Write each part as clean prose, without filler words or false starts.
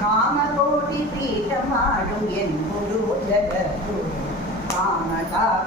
காமகோடி பீட்டமாடும் என் குரு ஜகத்குரு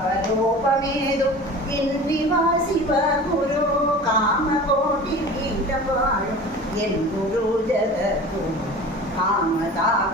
காமதாபரூபமேதும் இன்றிவா சிவகுரு காமகோடி பீட்டமாடும் என் குரு ஜகத்குரு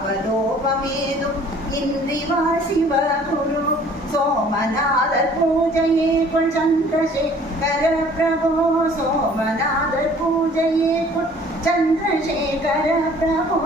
காமதாபலோபமேதும் இன்றிவா சிவகுரு சோமநாதர் பூஜையே கொள் சந்திரசேகர பிரபோ சோமநாதர் பூஜையே கொள் சந்திரசேகர பிரபோ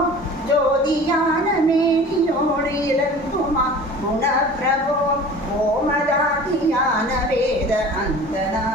ஜோதியான மேனியோடு இறங்குமா குணப்பிரபோ ஓமதாதியான வேத அந்தனா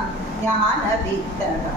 ஞான வித்தகா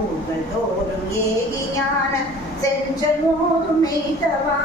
ஊர்கள் தோறும் ஏகி ஞான செஞ்சல் மோதும் மெய்தவா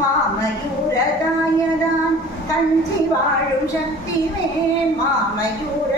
மாமயூரதாயதான் கஞ்சி வாழும் சக்திவேன் மாமயூர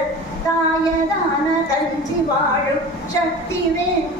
தாயதான கஞ்சி வாழும் சக்திவேன்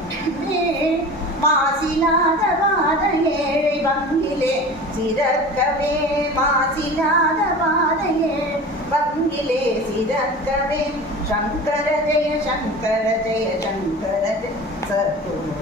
மாசிலாத பாத ஏழை வங்கிலே சிறக்கவே மாசிலாத பாத ஏழை வங்கிலே சிறக்கவே சங்கர ஜெய சங்கர ஜெய சங்கர ஜெய சத்குரு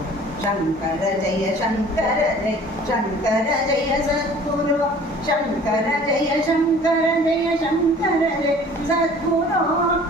சங்கர ஜெய சங்கர ஜெய சங்கர ஜெய சத்குரு சங்கர ஜெய சங்கர ஜெய சங்கர ஜெய சத்குரு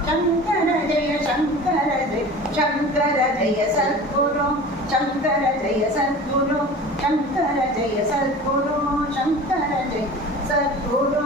சங்கர ஜெய சங்கர ஜெய சங்கர ஜெய சத்குரு சங்கர ஜெய சத்குரு சங்கர ஜெய சத்குரு சங்கர ஜெய சத்குரு